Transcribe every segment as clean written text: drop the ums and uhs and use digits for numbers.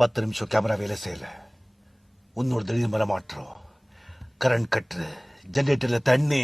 10 நிமிஷம் கேமரா வேலை செய்யல, உன்னோட திடீர் மலை மாற்றம், கரண்ட் கட்டு, ஜெனரேட்டர்ல தண்ணி,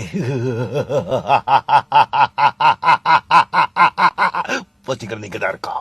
பசிக்கிற நீங்க தான் இருக்கா.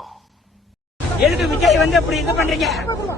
எதுக்கு விஜய் வந்து இப்படி இது பண்றீங்க?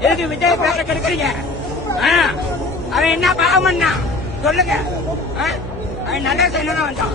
எதுக்கு விஜய் பேச கெடுக்கிறீங்க? அவன் என்ன பாவம் பண்ணா சொல்லுங்க. அவன் நல்லா செய்யணும் வந்தான்.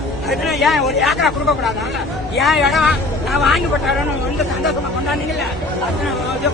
ஏன் ஒரு ஏக்கரா கொடுக்க கூடாதா? ஏன் இடம் நான் வாங்கி போட்டாரன்னு வந்து சந்தோஷமா கொண்டாடுனீங்கல்ல,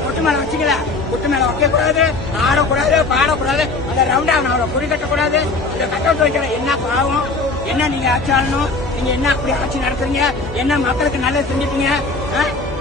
பொட்டு மேல வச்சுக்கல. பொட்டு மேல வைக்க கூடாது, ஆடக்கூடாது, பாடக்கூடாது, அந்த ரவுண்டா அவனை குறி கட்டக்கூடாது, அந்த கட்டவுட் வைக்கிற என்ன பாவம்? என்ன நீங்க ஆட்சியாளணும்? நீங்க என்ன அப்படி ஆட்சி நடத்துறீங்க? என்ன மக்களுக்கு நல்லது செஞ்சுட்டீங்க?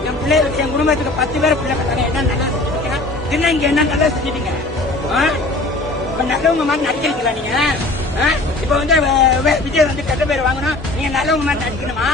என் பிள்ளைகளுக்கு, என் குடும்பத்துக்கு 10 பேர் பிள்ளை கட்டாங்க, என்ன நல்லா செஞ்சுட்டீங்க? என்ன இங்க என்ன நல்லா செஞ்சுட்டீங்க? இப்ப நல்லவங்க மாதிரி நடிக்கிறீங்களா நீங்க? இப்ப வந்து விஜய் வந்து கெட்ட பேர் வாங்கணும், நீங்க நல்லவங்க மாதிரி நடிக்கணுமா?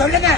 சொல்லுங்க.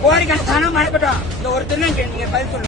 கோரிக்கை சனம் மறக்கட்டும். இந்த ஒரு திருநங்கை நீங்க பதில் சொல்லுங்க.